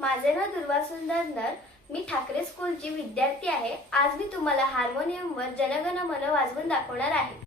माझे नाव दुर्वा सुंदर नर. मी ठाकरे स्कूलची विद्यार्थी आहे. आज मी तुम्हाला हार्मोनियमवर जनगण मन वाजवून दाखवणार आहे.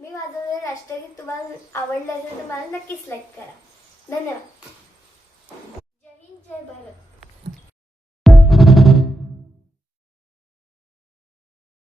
मी वाजवलेले राष्ट्रगीत तुम्हाला आवडले असेल तर मला नक्कीच लाईक करा. धन्यवाद.